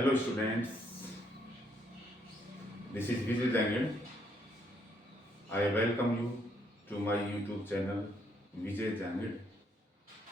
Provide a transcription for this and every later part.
Hello students, this is Vijay Jangil. I welcome you to my YouTube channel Vijay Jangil.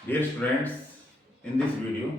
Dear students, in this video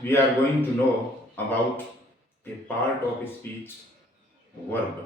we are going to know about a part of speech verb.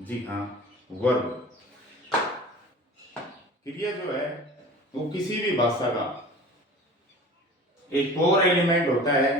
जी हाँ, verb क्रिया जो है वो किसी भी भाषा का एक कोर एलिमेंट होता है,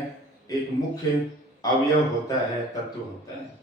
एक मुख्य अवयव होता है, तत्व होता है।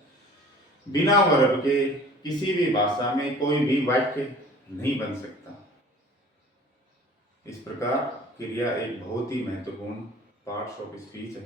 बिना वर्ब के किसी भी भाषा में कोई भी वाक्य नहीं बन सकता। इस प्रकार क्रिया एक बहुत ही महत्वपूर्ण पार्ट्स ऑफ स्पीच है।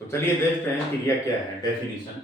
तो चलिए देखते हैं क्रिया क्या है। Definition,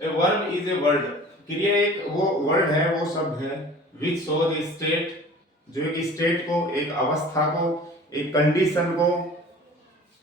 a verb is a word. क्रिया एक वो वर्ड है, वो शब्द है विच शोज स्टेट, जो एक स्टेट को, एक अवस्था को, एक कंडीशन को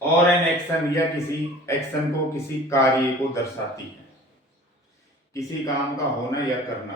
और एन एक्शन या किसी एक्शन को, किसी कार्य को दर्शाती है। किसी काम का होना या करना,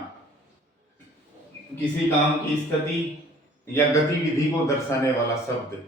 किसी काम की स्थिति या गतिविधि को दर्शाने वाला शब्द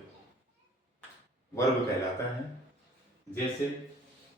वर्ब कहलाता है। जैसे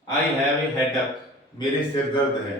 आई हैव ए हेडेक, मेरे सिर दर्द है।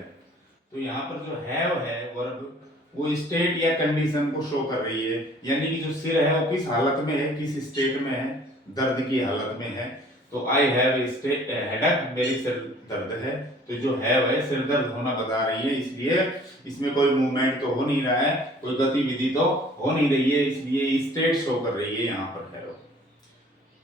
तो यहाँ पर जो हैव है वर्ब, वो स्टेट या कंडीशन को शो कर रही है, यानी कि जो सिर है वो किस हालत में है, किस स्टेट में है, दर्द की हालत में है। तो आई हैव हेडेक, मेरी सिर दर्द है। तो जो हैव है सिर दर्द होना बता रही है, इसलिए इसमें कोई मूवमेंट तो हो नहीं रहा है, कोई गतिविधि तो हो नहीं रही है, इसलिए स्टेट शो कर रही है यहाँ पर हैव।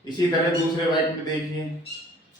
इसी तरह दूसरे वाक्य में देखिए,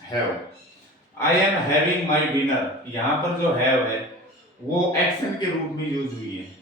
have I am having my dinner. यहाँ पर जो हैव है वो एक्शन के रूप में यूज हुई है।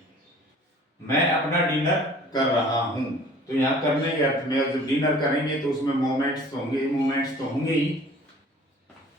मैं अपना डिनर कर रहा हूं। तो यहाँ करने के अर्थ में जब डिनर करेंगे तो उसमें मोमेंट्स तो होंगे ही।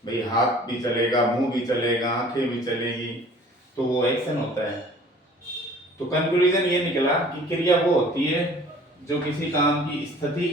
भाई हाथ भी चलेगा, मुंह भी चलेगा, आंखें भी चलेगी, तो वो एक्शन होता है। तो कंक्लूजन ये निकला कि क्रिया वो होती है जो किसी काम की स्थिति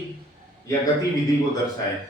या गतिविधि को दर्शाए।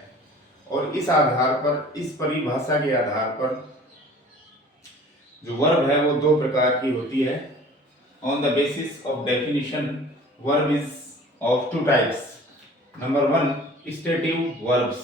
और इस आधार पर, इस परिभाषा के आधार पर जो वर्ब है वो दो प्रकार की होती है। On the basis of definition, verb is of two types. Number one, stative verbs.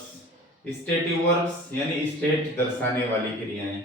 Stative verbs यानी स्टेट दर्शाने वाली क्रियाएं।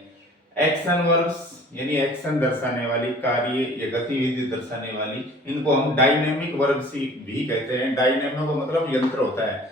एक्शन वर्ब्स यानी एक्शन दर्शाने वाली, कार्य या गतिविधि दर्शाने वाली। इनको हम डायनेमिक वर्ब्स भी कहते हैं। डायनेमिक का मतलब यंत्र होता है,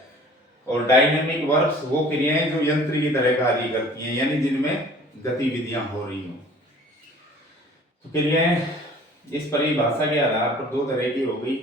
और डायनेमिक वर्ब्स वो क्रियाएं जो यंत्र की तरह कार्य करती हैं, यानी जिनमें गतिविधियां हो रही हों। तो क्रियाएं इस परिभाषा के आधार पर दो तरह की हो गई,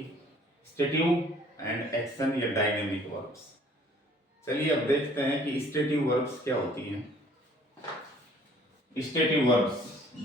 स्टेटिव एंड एक्शन या डायनेमिक वर्ब्स। चलिए अब देखते हैं कि स्टेटिव वर्ब्स क्या होती हैं। Stative verbs,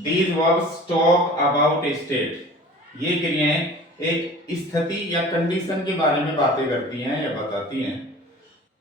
these verbs talk about A state. ये क्रियाएं एक स्थिति या कंडीशन के बारे में बातें करती हैं या बताती हैं,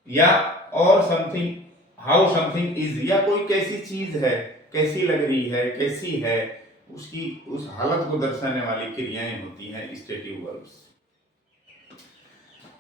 या और समथिंग, हाउ समथिंग इज, या कोई कैसी चीज है, कैसी लग रही है, कैसी है, उसकी उस हालत को दर्शाने वाली क्रियाएं होती हैं stative verbs.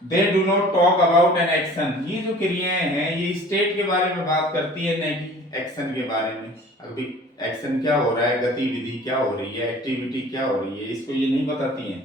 They do not talk about an action. ये जो क्रियाएं हैं ये स्टेट के बारे में बात करती है, नहीं कि एक्शन के बारे में। अभी एक्शन क्या हो रहा है, गतिविधि क्या हो रही है, एक्टिविटी क्या हो रही है, इसको ये नहीं बताती हैं।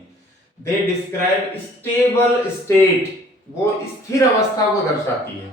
दे डिस्क्राइब स्टेबल स्टेट, वो स्थिर अवस्था को दर्शाती है।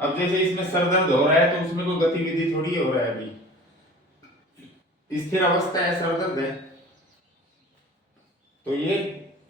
अब जैसे इसमें सर दर्द हो रहा है तो उसमें कोई गतिविधि थोड़ी हो रहा है, अभी स्थिर अवस्था है, सर दर्द है, तो ये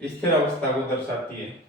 स्थिर अवस्था को दर्शाती है।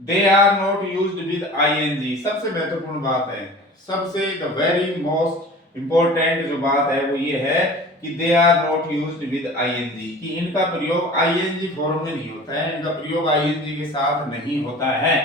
They are not used with I N G. सबसे महत्वपूर्ण बात है, सबसे द वेरी मोस्ट इंपॉर्टेंट जो बात है वो ये है कि they are not used with I N G, कि इनका प्रयोग आईएनजी फॉर्म में नहीं होता है, इनका प्रयोग आईएनजी के साथ नहीं होता है।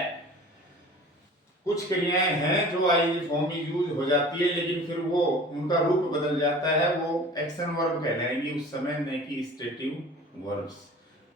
कुछ क्रियाएं हैं जो आईएनजी फॉर्म में यूज हो जाती है, लेकिन फिर वो उनका रूप बदल जाता है, वो एक्शन वर्ब कहलाएंगी उस समय, नहीं कि स्टेटिव वर्ब्स।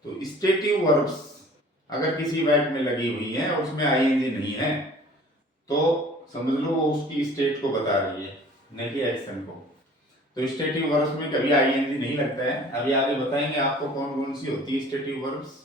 तो स्टेटिव वर्ब्स अगर किसी वाक्य में लगी हुई है और उसमें आईएनजी नहीं है तो समझ लो वो उसकी स्टेट को बता रही है, नहीं कि एक्शन को। तो स्टेटिव वर्ब्स में कभी आईएनजी नहीं लगता है। अभी आगे बताएंगे आपको कौन कौन सी होती है स्टेटिव वर्ब्स।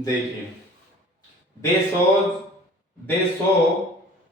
देखिए, दे शो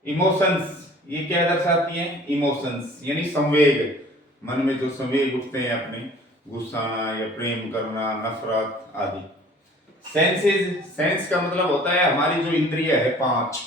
इमोशंस, ये क्या दर्शाती हैं, इमोशंस यानी संवेग, मन में जो संवेग उठते हैं अपने, गुस्सा या प्रेम करना, नफरत आदि। सेंसेस, सेंस का मतलब होता है हमारी जो इंद्रिय है पांच,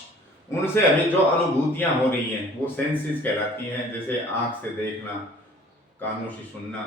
उनसे हमें जो अनुभूतियां हो रही हैं वो सेंसेस कहलाती हैं। जैसे आंख से देखना, कानों से सुनना,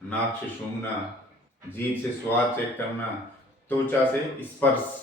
नाक से सूंघना, जीभ से स्वाद चेक करना, त्वचा से स्पर्श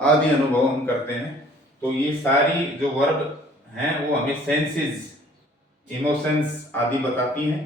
आदि अनुभव हम करते हैं। तो ये सारी जो वर्ब हैं वो हमें सेंसेस, इमोशंस आदि बताती हैं।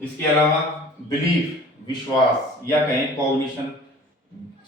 इसके अलावा बिलीफ, विश्वास, या कहें कॉग्निशन,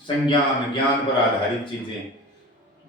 संज्ञान, ज्ञान पर आधारित चीजें,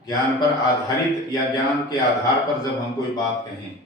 ज्ञान पर आधारित या ज्ञान के आधार पर जब हम कोई बात कहें,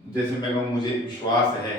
जैसे मैं कहूँ मुझे विश्वास है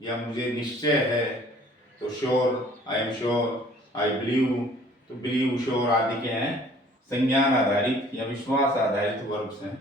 या मुझे निश्चय है, तो sure, I am sure, I believe, तो बिलीव, श्योर आदि के हैं संज्ञान आधारित या विश्वास आधारित वर्ब्स हैं।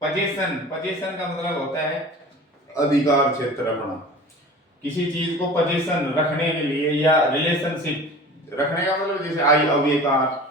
पजेशन, पजेशन का मतलब होता है अधिकार क्षेत्र रखना। किसी चीज को पजेशन रखने के लिए या रिलेशनशिप रखने का मतलब, जैसे आई अव ए कार,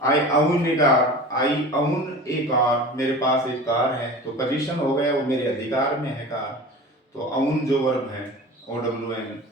आई अउन ए कार, आई अउन ए कार, मेरे पास एक कार है, तो पजेशन हो गया, वो मेरे अधिकार में है कार। तो अउन जो वर्ब है ओ डब्ल्यू एन,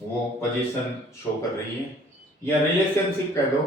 वो पोजीशन शो कर रही है। या रिलेशनशिप कह दो,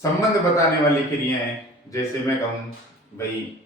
संबंध बताने वाली क्रियाएं। जैसे मैं कहूँ भाई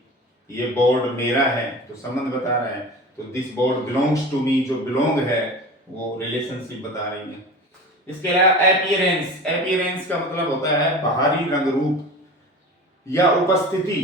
ये बोर्ड मेरा है, तो संबंध बता रहा है, तो this board belongs to me, जो बिलोंग है वो रिलेशनशिप बता रही है। इसके अलावा एपियरेंस, एपियरेंस का मतलब होता है बाहरी रंग रूप या उपस्थिति,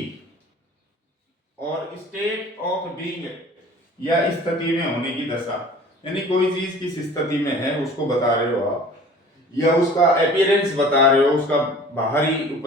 और स्टेट ऑफ बीइंग या स्थिति में होने की दशा, यानी कोई चीज किस स्थिति में है उसको बता रहे हो आप, या उसका एपियरेंस बता रहे हो, उसका बाहरी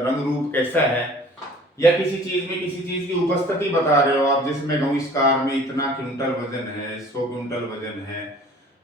रंग रूप कैसा है, या किसी चीज में किसी चीज की उपस्थिति बता रहे हो आप। जिसमें कहूँ इस कार में इतना क्विंटल वजन है, 100 क्विंटल वजन है,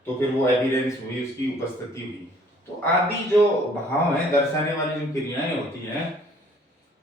तो फिर वो एविडेंस हुई, उसकी उपस्थिति हुई। तो आदि जो भाव है दर्शाने वाली जो क्रियाएं होती हैं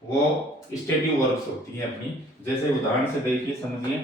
वो स्टेटिव वर्ब्स होती है अपनी। जैसे उदाहरण से देखिए, समझिए,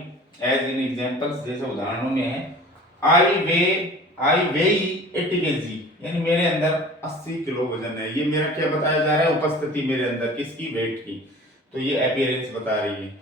एज इन एग्जांपल्स, जैसे उदाहरणों में है आई वेई 80 केजी, यानी मेरे अंदर 80 किलो वजन है। ये मेरा क्या बताया जा रहा है, उपस्थिति मेरे अंदर किसकी, वेट की। तो ये अपीयरेंस बता रही है।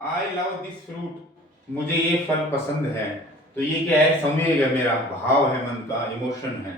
आई लव दिस फ्रूट, मुझे ये फल पसंद है, तो ये क्या है, संवेग है, मेरा भाव है, मन का इमोशन है।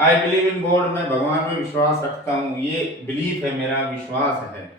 आई बिलीव इन गॉड, मैं भगवान में विश्वास रखता हूँ, ये बिलीफ है, मेरा विश्वास है।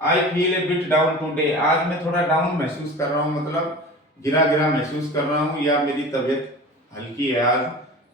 I feel a bit down today, आज मैं थोड़ा डाउन महसूस कर रहा हूँ, मतलब गिरा गिरा महसूस कर रहा हूँ, या मेरी तबीयत हल्की है आज,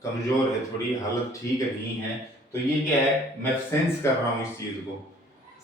कमजोर है थोड़ी, हालत ठीक नहीं है। तो ये क्या है, मैं सेंस कर रहा हूँ इस चीज को,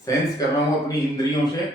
सेंस कर रहा हूँ अपनी इंद्रियों से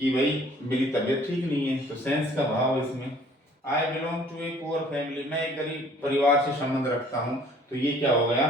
कि भाई मेरी तबीयत ठीक नहीं है, तो सेंस का भाव इसमें। I belong to a poor family, मैं एक गरीब परिवार से संबंध रखता हूँ, तो ये क्या हो गया,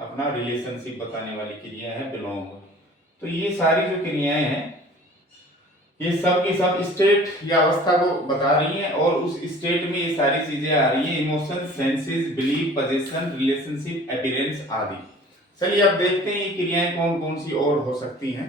अपना रिलेशनशिप बताने वाली क्रिया है बिलोंग। तो ये सारी जो क्रियाएं हैं ये सब की सब स्टेट या अवस्था को बता रही हैं, और उस स्टेट में ये सारी चीजें आ रही हैं, emotion, senses, belief, position, relationship, appearance आदि। चलिए अब देखते हैं ये क्रियाएं कौन कौन सी और हो सकती हैं।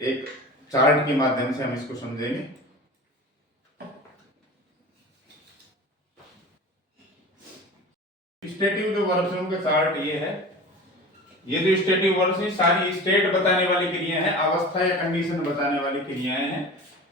एक चार्ट के माध्यम से हम इसको समझेंगे। स्टेटिव जो वर्ब्स हैं उनका चार्ट ये है। ये जो स्टेटिव वर्ब्स हैं सारी स्टेट बताने वाली क्रियाएं हैं, अवस्था या कंडीशन बताने वाली क्रियाएं हैं।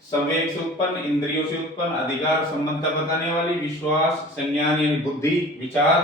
संवेग से उत्पन्न, इंद्रियों से उत्पन्न, अधिकार संबंधता बताने वाली, विश्वास, संज्ञान यानी बुद्धि, विचार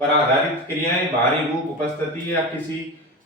पर आधारित क्रियाएं, बाहरी रूप, उपस्थिति या किसी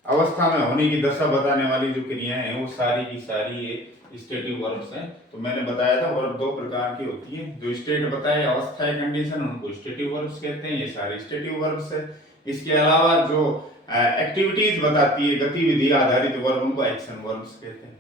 अवस्था में होने की दशा बताने वाली जो क्रियाएं हैं वो सारी की सारी ये स्टेटिव वर्ब्स हैं। तो मैंने बताया था वर्ब दो प्रकार की होती है, जो स्टेट बताए अवस्था या कंडीशन, उनको स्टेटिव वर्ब्स कहते हैं, ये सारे स्टेटिव वर्ब्स है। इसके अलावा जो एक्टिविटीज बताती है, गतिविधि आधारित वर्ब, उनको एक्शन वर्ब्स कहते हैं।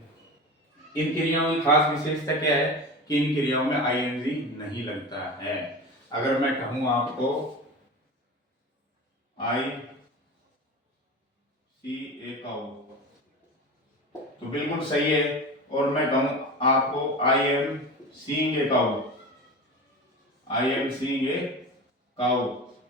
इन क्रियाओं की खास विशेषता क्या है कि इन क्रियाओं में आईएनजी नहीं लगता है। अगर मैं कहूं आपको आई सी ए काउ, तो बिल्कुल सही है। और मैं कहूं आपको I am seeing a cow, I am seeing a cow,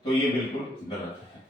तो ये बिल्कुल गलत है।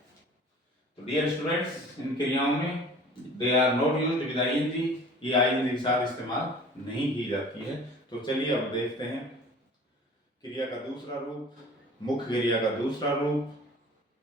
तो डियर स्टूडेंट्स, इन क्रियाओं में they are not used with I N G, ये आईएनजी के साथ इस्तेमाल नहीं की जाती है। तो चलिए अब देखते हैं क्रिया का दूसरा रूप, मुख्य क्रिया का दूसरा रूप,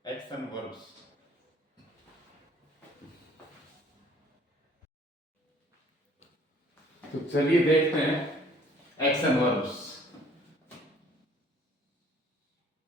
एक्शन वर्ब्स। तो चलिए देखते हैं action verbs.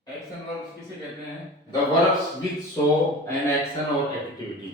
Action action verbs किसे कहते हैं? The verbs which show an action और एक्टिविटी,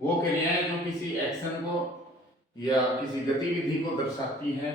वो क्रियाएं जो किसी एक्शन को या किसी गतिविधि को दर्शाती हैं,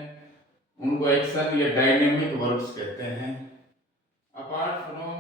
उनको एक्शन या डायनेमिक वर्ब्स कहते हैं। अपार्ट फ्रॉम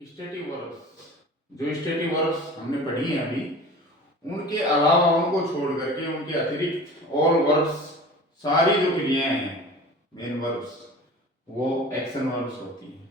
स्टैटिक वर्ब्स, जो स्टैटिक वर्ब्स हमने पढ़ी हैं अभी, उनके अलावा, उनको छोड़ करके, उनके अतिरिक्त ऑल वर्ब्स, सारी जो क्रियाएं हैं मेन वर्ब्स, वो एक्शन वर्ब्स होती हैं।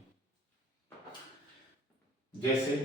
जैसे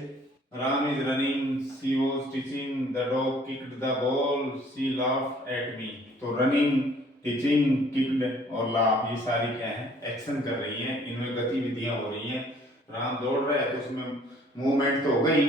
Ram is running, she was teaching, the dog kicked the ball, C laughed at me. तो रनिंग, टीचिंग, किक्ड और लाफ, ये सारी क्या है? एक्शन कर रही हैं, इनमें गतिविधियां हो रही हैं। राम दौड़ रहा है तो उसमें मूवमेंट तो हो गई,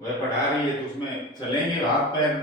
वह पढ़ा रही है तो उसमें चलेंगे हाथ पैर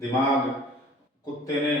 दिमाग। कुत्ते ने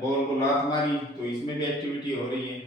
बॉल को लात मारी तो इसमें भी एक्टिविटी हो रही है,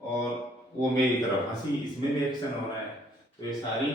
और वो मेरी तरफ हंसी, इसमें भी एक्शन हो रहा है। तो ये सारी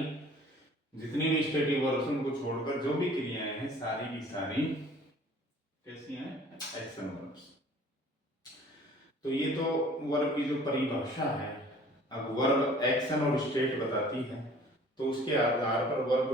जितनी भी स्टैटिक वर्ब्स उनको छोड़कर जो भी क्रियाएं हैं, सारी की सारी कैसी हैं? Action verbs. तो ये तो वर्ब की जो परिभाषा है। अब वर्ब एक्शन और स्टेट बताती है, तो उसके आधार पर वर्ब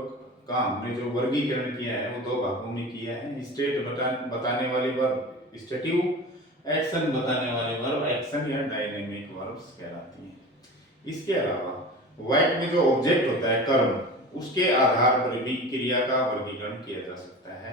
का हमने जो वर्गीकरण किया है वो दो भागों में किया है। स्टेट बताने वाले वर्ब स्टेटिव, एक्शन बताने वाले वर्ब एक्शन या डायनेमिक वर्ब्स कहलाती हैं। इसके अलावा वाइट में जो ऑब्जेक्ट होता है कर्म, उसके आधार पर भी क्रिया का वर्गीकरण किया जा सकता है,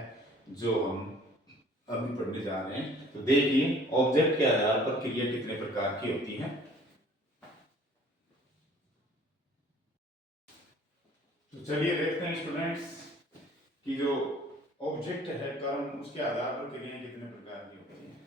जो हम अभी पढ़ने जा रहे हैं। तो देखिए ऑब्जेक्ट के आधार पर क्रिया कितने प्रकार की होती है। तो चलिए देखते हैं स्टूडेंट्स कि जो ऑब्जेक्ट है कर्म, उसके आधार पर क्रियाएं कितने प्रकार की होती हैं।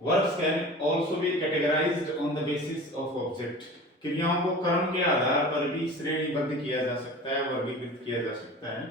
Verbs can also be categorised on the basis of object. क्रियाओं को कर्म के आधार पर भी श्रेणीबद्ध किया जा सकता है, वर्गीकृत किया जा सकता है।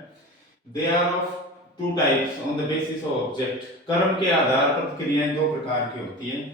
They are of two types on the basis of object. कर्म के आधार पर क्रियाएं दो प्रकार की होती हैं,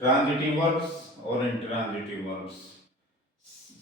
ट्रांजिटिव वर्ब्स और इंट्रांजिटिव वर्ब्स।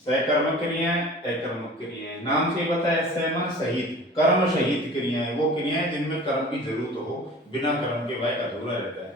सकर्मक क्रियाएं, अकर्मक क्रियाएं। नाम से पता है, समान सहित, कर्म सहित क्रियाएं, वो क्रियाएं जिनमें कर्म की जरूरत हो, बिना कर्म के वाक्य अधूरा रहता है।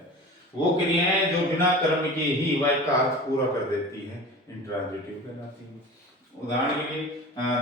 वो क्रियाएं जो बिना कर्म के ही वाक्य का अर्थ पूरा कर देती है, इंट्रांजिटिव कहलाती है। उदाहरण के लिए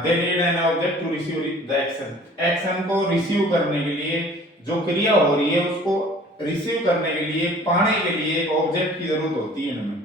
they need an object to receive the action. Action को रिसीव करने के लिए, जो क्रिया हो रही है उसको रिसीव करने के लिए, पाने के लिए एक ऑब्जेक्ट की जरूरत होती है इनमें।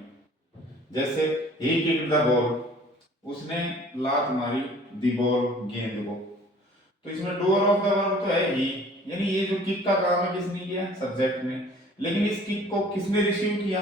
जैसे ही किक्ड द बॉल, उसने लात मारी द बॉल, गेंद को। तो इसमें डूअर ऑफ द वर्ब तो है ही, यानी ये जो किक का काम है किसने किया? सब्जेक्ट ने। लेकिन इस किक को किसने रिसीव किया?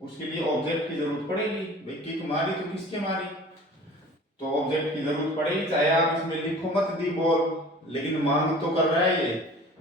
उसके लिए ऑब्जेक्ट की जरूरत पड़ेगी। भाई किक मारी तो किसके मारी? तो ऑब्जेक्ट की जरूरत पड़ेगी, चाहे आप इसमें लिखो मत दी बॉल, लेकिन मांग तो कर रहा है ये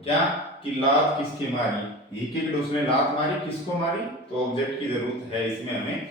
क्या कि लात किसके मारी? ही किक्ड, उसने लात मारी, किसको मारी? तो ऑब्जेक्ट की जरूरत है इसमें हमें,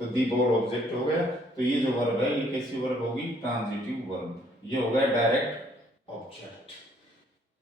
तो दी बॉल ऑब्जेक्ट हो गया। तो ये जो वर्ब है ये कैसी वर्ब होगी? Transitive verb. ये हो गया डायरेक्ट ऑब्जेक्ट,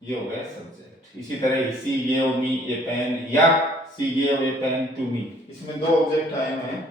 ये हो गया सब्जेक्ट। इसी तरह सी गेव मी ए पेन या she gave a pen to me, इसमें दो ऑब्जेक्ट आए हुए हैं,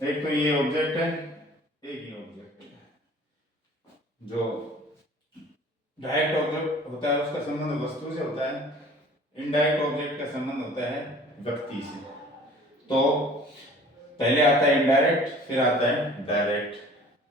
एक तो ये ऑब्जेक्ट है, एक ही ऑब्जेक्ट है। जो डायरेक्ट ऑब्जेक्ट होता है उसका संबंध वस्तु से होता है, इनडायरेक्ट ऑब्जेक्ट का संबंध होता है व्यक्ति से। तो पहले आता है इनडायरेक्ट, फिर आता है डायरेक्ट।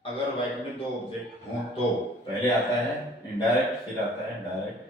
अगर वाक्य में दो ऑब्जेक्ट हों तो पहले आता है इनडायरेक्ट, फिर आता है डायरेक्ट।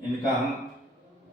इनका हम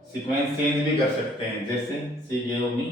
सीक्वेंस चेंज भी कर सकते हैं, जैसे she gave me,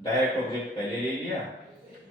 direct object पहले ले लिया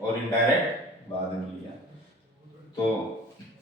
और इनडायरेक्ट बाद में लिया, तो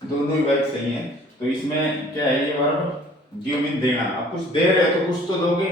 दोनों ही वाक्य सही हैं। तो इसमें क्या है, ये वर्ब गिव मीन देना। अब कुछ दे रहे हो तो कुछ तो दोगे,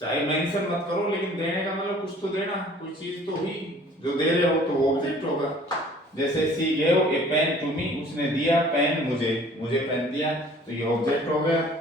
चाहे मेंशन मत करो, लेकिन देने का मतलब कुछ तो देना, कोई चीज तो हुई, जो दे रहे हो तो वो ऑब्जेक्ट होगा। जैसे she gave a pen to me, उसने दिया पेन मुझे, मुझे पेन दिया, तो ये ऑब्जेक्ट हो गया।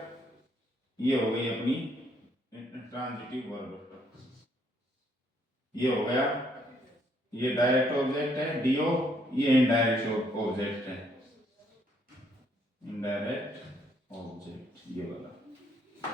ये हो गई अपनी ट्रांजिटिव वर्ब। ये हो गया, ये डायरेक्ट ऑब्जेक्ट है डीओ, ये इनडायरेक्ट ऑब्जेक्ट है, इनडायरेक्ट ऑब्जेक्ट ये वाला।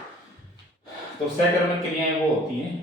तो सकर्मक क्रियाएं वो होती हैं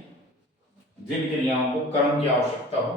जिन क्रियाओं को कर्म की आवश्यकता हो,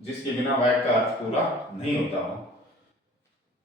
जिसके बिना वाक्य का अर्थ पूरा नहीं होता हो।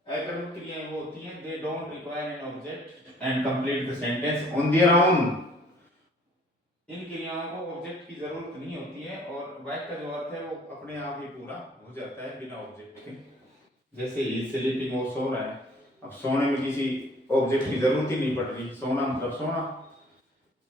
अकर्मक क्रियाएं वो होती हैं they don't require an object and complete the sentence on their own. इन क्रियाओं को ऑब्जेक्ट की जरूरत नहीं होती है और वाक्य का जो अर्थ है वो अपने आप ही पूरा हो जाता है बिना ऑब्जेक्ट के। जैसे ही स्लीपिंग, वो सो रहा है। अब सोने में किसी ऑब्जेक्ट की जरूरत ही नहीं पड़ रही, सोना मतलब सोना।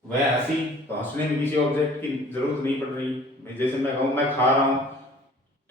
वह हंसी, तो हंसने में किसी ऑब्जेक्ट की जरूरत नहीं पड़ रही। जैसे मैं कहूँ मैं खा रहा हूँ,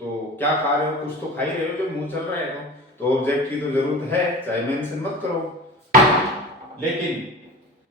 तो क्या खा रहे हो, कुछ तो खा ही रहे हो जब मुंह चल रहा है तो ऑब्जेक्ट की तो जरूरत है, चाहे मेंशन मत करो। लेकिन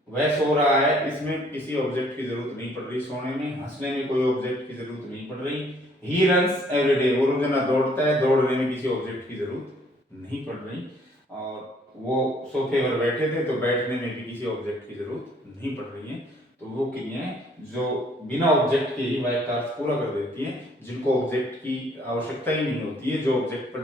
वह सो रहा है, इसमें किसी ऑब्जेक्ट की जरूरत नहीं पड़ रही सोने में। हंसने में कोई ऑब्जेक्ट की जरूरत नहीं पड़ रही। ही रन्स एवरीडे, वो रोजाना दौड़ता है, दौड़ने में किसी ऑब्जेक्ट की जरूरत नहीं पड़ रही। और वो सोफे पर बैठे थे, तो बैठने में भी किसी ऑब्जेक्ट की जरूरत नहीं पड़ रही है। तो वो क्रियाएं जो बिना ऑब्जेक्ट के ही वह कार्य पूरा कर देती हैं, जिनको ऑब्जेक्ट की आवश्यकता ही नहीं होती है, जो ऑब्जेक्ट पर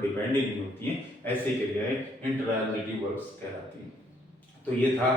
डिपेंड ही नहीं होती है, ऐसी क्रियाएं इंट्रांजिटिव वर्ब्स कहलाती हैं। तो ये था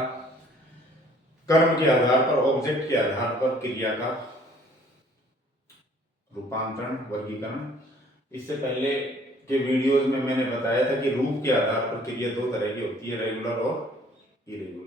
कर्म के आधार पर, ऑब्जेक्ट के आधार पर क्रिया का रूपांतरण, वर्गीकरण। इससे पहले के वीडियोज में मैंने बताया था कि रूप के आधार पर क्रिया दो तरह की होती है, रेगुलर और इरेगुलर।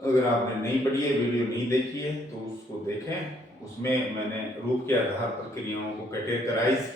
अगर आपने नहीं पढ़ी है, वीडियो नहीं देखी है, तो उसको देखें। उसमें मैंने रूप के आधार पर क्रियाओं को कैटेगराइज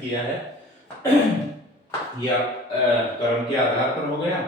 किया है या कर्म के आधार पर हो गया,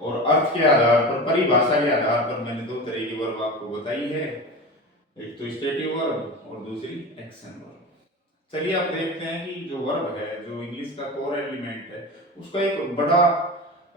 और अर्थ के आधार पर, परिभाषा के आधार पर मैंने दो तरह की वर्ब आपको बताई है, एक तो स्टेटिव वर्ब और दूसरी एक्शन वर्ब। चलिए अब देखते हैं कि जो वर्ब है, जो इंग्लिश का कोर एलिमेंट है, उसका एक बड़ा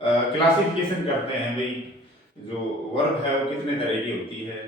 क्लासिफिकेशन करते हैं भाई। जो वर्ब है वो कितने तरह की होती है,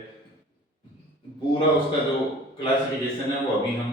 पूरा उसका जो क्लासिफिकेशन है वो अभी हम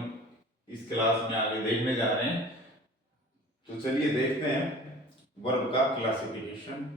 इस क्लास में आगे देखने जा रहे हैं। तो चलिए देखते हैं वर्ब का क्लासिफिकेशन।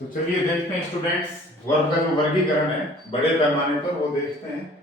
तो चलिए देखते हैं स्टूडेंट्स, वर्ब का जो वर्गीकरण है बड़े पैमाने पर, वो देखते हैं।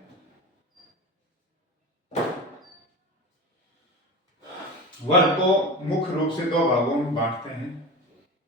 वर्ब को मुख्य रूप से दो भागों में बांटते हैं।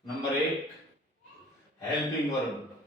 नंबर एक, हेल्पिंग वर्ब,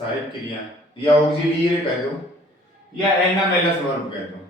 सहायक क्रिया, या ऑक्सिलियरी कह दो, या एनामेलस वर्ब कह दो।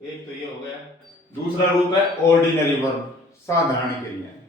एक तो ये हो गया। दूसरा रूप है ऑर्डिनरी वर्ब, साधारण क्रियाएं।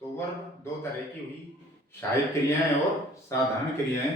तो वर्ब दो तरह की हुई, सहायक क्रियाएं और साधारण क्रियाएं।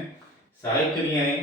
सहायक क्रियाएं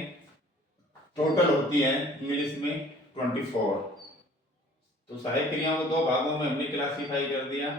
टोटल होती हैं इंग्लिश में 24। तो सहायक क्रियाओं को दो भागों में हमने क्लासिफाई कर दिया,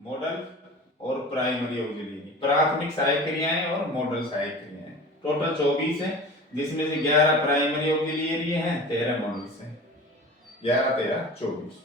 मॉडल और प्राइमरी ऑक्सिलियरी। प्राथमिक सहायक क्रियाएं और मॉडल सहायक क्रियाएं टोटल 24 है, जिसमें से 11 प्राइमरी ऑक्सिलियरी हैं, 13 मॉडल्स हैं। 11 13 24।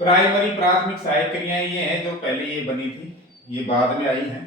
प्राइमरी, प्राथमिक सहायक क्रियाएं ये हैं जो पहले ये बनी थी, ये बाद में आई हैं।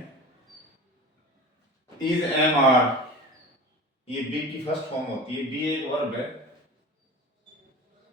इज, एम, आर, ये बी की फर्स्ट फॉर्म होती है। बी एक वर्ब है,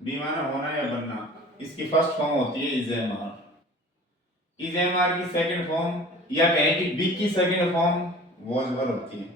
बी माना होना या बनना, इसकी फर्स्ट फॉर्म होती है is, am, are. Is, am, are की सेकंड फॉर्म, या कहें कि बी की सेकंड फॉर्म वॉज वर्ब होती है।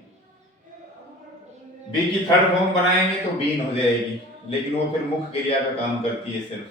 बी की थर्ड फॉर्म बनाएंगे तो बीन हो जाएगी, लेकिन वो फिर मुख्य क्रिया का काम करती है सिर्फ।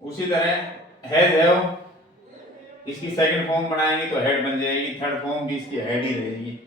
उसी तरह हैज, हैव, इसकी सेकंड फॉर्म बनाएंगे तो हेड बन जाएगी, थर्ड फॉर्म भी इसकी हेड ही रहेगी,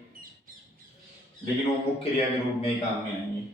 लेकिन वो मुख्य क्रिया के रूप में ही काम में आएंगी।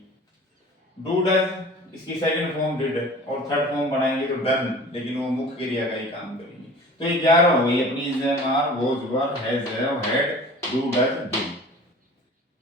डू, डज, इसकी सेकंड फॉर्म डिड, और थर्ड फॉर्म बनाएंगे तो डन, लेकिन वो मुख्य क्रिया का ही काम करेंगी। तो ये 11 हो गई अपनी, is, am, are, was, were, has, have, had, do, does, did.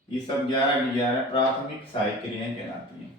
ये सब 11 की 11 प्राथमिक सहायक क्रियाएं कहलाती हैं।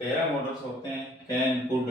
13 मॉडल्स होते हैं, can, could,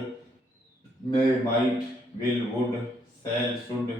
may, might, will, would, shall, should,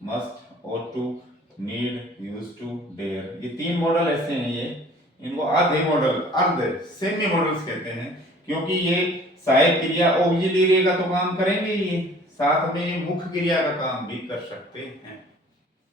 must, ought to, need, used to, dare। ये 3 मॉडल ऐसे हैं, ये इनको आधे मॉडल, अर्ध सेमी मॉडल्स कहते हैं, क्योंकि ये सहायक क्रिया ऑक्सिलियरी का तो काम करेंगे ही, साथ में ये मुख्य क्रिया का काम भी कर सकते हैं।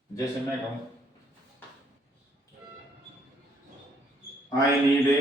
जैसे मैं कहूं आई नीड ए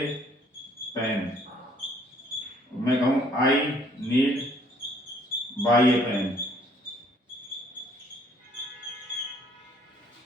पेन, मैं कहूं I need buy a pen.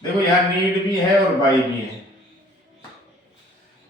देखो यहाँ नीड भी है और बाई भी है,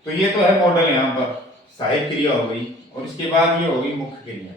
तो ये तो है मॉडल, यहाँ पर सहायक क्रिया हो गई, और इसके बाद ये होगी मुख्य क्रिया।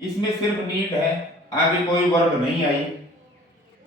इसमें सिर्फ नीड है, आगे कोई वर्ब नहीं आई,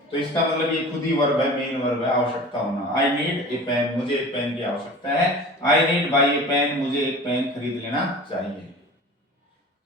तो इसका मतलब ये खुद ही वर्ब है, मेन वर्ब है, आवश्यकता होना। आई नीड ए पेन, मुझे एक पेन की आवश्यकता है। I need buy a pen, मुझे एक पेन खरीद लेना चाहिए।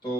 तो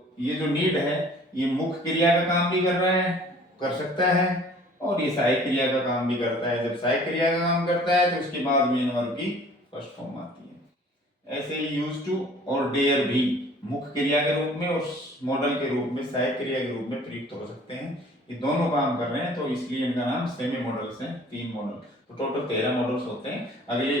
ये जो नीड है, ये मुख्य क्रिया का काम भी कर रहा है, कर सकता है, और ये सहायक क्रिया का काम भी करता है। जब सहायक क्रिया का काम करता है तो उसके बाद मेन वर्ब की फर्स्ट फॉर्म आती है। ऐसे ही यूज टू और डेयर भी मुख्य क्रिया के रूप में और मॉडल के रूप में, सहायक क्रिया के रूप में प्रयुक्त हो सकते हैं। ये दोनों काम कर रहे हैं तो इसलिए इनका नाम सेमी मॉडल्स है। 3 मॉडल, तो टोटल 13 मॉडल्स होते हैं। अगली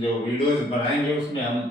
जो वीडियोस बनाएंगे उसमें हम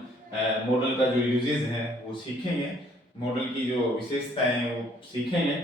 मॉडल का जो यूजेज है वो सीखेंगे, मॉडल की जो विशेषताएं हैं वो सीखेंगे।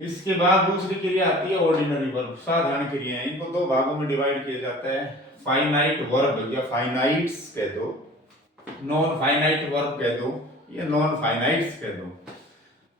इसके बाद दूसरी क्रिया आती है ऑर्डिनरी वर्ब, साधारण क्रियाएं। इनको 2 भागों में डिवाइड किया जाता है, फाइनाइट वर्ब या फाइनाइट्स कह दो, नॉन फाइनाइट वर्ब कह दो या नॉन फाइनाइट्स कह दो।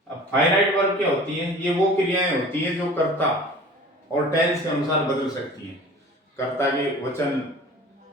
अब फाइनाइट वर्ब क्या होती है? ये वो क्रियाएं होती हैं जो कर्ता और टेंस के अनुसार बदल सकती हैं। कर्ता के वचन,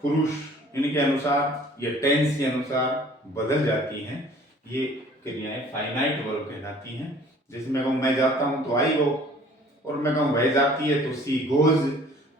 पुरुष, इनके अनुसार या टेंस के अनुसार बदल जाती हैं। ये क्रियाएं फाइनाइट वर्ब कहलाती हैं। जैसे मैं कहूँ मैं जाता हूँ तो आई गो, और मैं कहूँ वह जाती है तो सी गोज।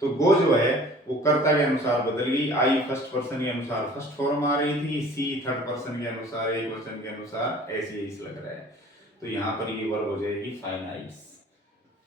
तो गो जो है वो कर्ता के अनुसार बदल गई। आई फर्स्ट पर्सन के अनुसार फर्स्ट फॉर्म आ रही थी, सी थर्ड पर्सन के अनुसार, एक वचन के अनुसार, ऐसे ही लग रहा है। तो यहाँ पर ये वर्ब हो जाएगी फाइनाइट्स।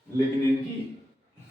लेकिन इनकी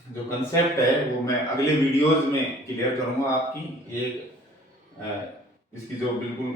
जो कंसेप्ट है वो मैं अगले वीडियोस में क्लियर करूंगा आपकी। एक इसकी जो बिल्कुल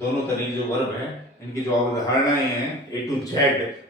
दोनों तरह की जो वर्ब है, इनकी जो अवधारणाएं हैं A to Z,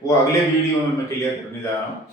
वो अगले वीडियो में मैं क्लियर करने जा रहा हूँ।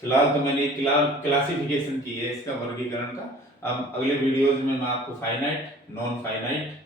फिलहाल तो मैंने क्लासिफिकेशन की है इसका, वर्गीकरण का। अब अगले वीडियोज में मैं आपको फाइनाइट, नॉन फाइनाइट,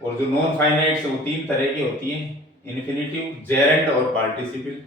और जो नॉन फाइनाइट वो 3 तरह की होती हैं, इन्फिनेटिव, जेरेंट और पार्टिसिपल।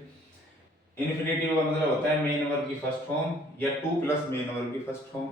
इन्फिनेटिव का मतलब होता है मेन वर्ब की फर्स्ट फॉर्म या 2 प्लस मेन वर्ब की फर्स्ट फॉर्म।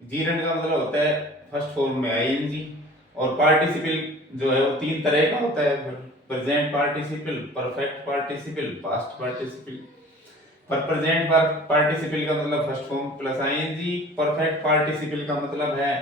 जीरेंट का मतलब होता है फर्स्ट फॉर्म में आईएनजी। और पार्टिसिपल जो है वो 3 तरह का होता है, present participle, perfect participle, past participle. पर प्रेजेंट पार्टिसिपल का मतलब first form plus I N G, perfect participle का मतलब है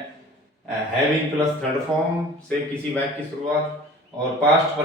हैविंग प्लस थर्ड फॉर्म से किसी वाक्य की शुरुआत, और पास्ट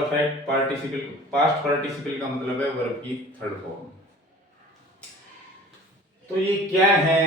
पार्टिसिपल का मतलब है वर्ब की थर्ड फॉर्म। तो ये क्या है,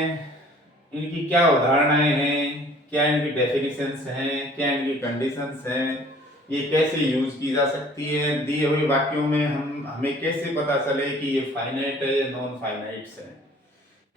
इनकी क्या उदाहरणाएं हैं, क्या इनकी डेफिनेशंस हैं, क्या इनकी कंडीशंस हैं, ये कैसे यूज की जा सकती है, दिए हुए वाक्यों में हमें कैसे पता चले कि ये फाइनाइट है या नॉन फाइनाइट्स है,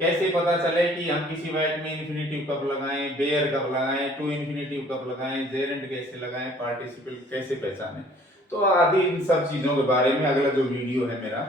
कैसे पता चले कि हम किसी वाक्य में इन्फिनेटिव कब लगाएं, बेयर कब लगाएं, टू इन्फिनेटिव कब लगाएं, जेरेंट कैसे लगाएं, पार्टिसिपल कैसे पहचानें। तो आदि इन सब चीजों के बारे में अगला जो वीडियो है मेरा,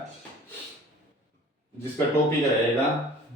जिसका टॉपिक रहेगा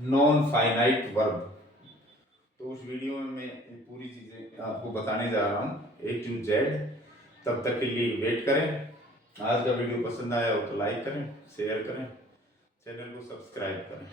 नॉन फाइनाइट वर्ब, तो उस वीडियो में मैं पूरी चीजें आपको बताने जा रहा हूँ A to Z। तब तक के लिए वेट करें। आज का वीडियो पसंद आया हो तो लाइक करें, शेयर करें, चैनल को सब्सक्राइब करें।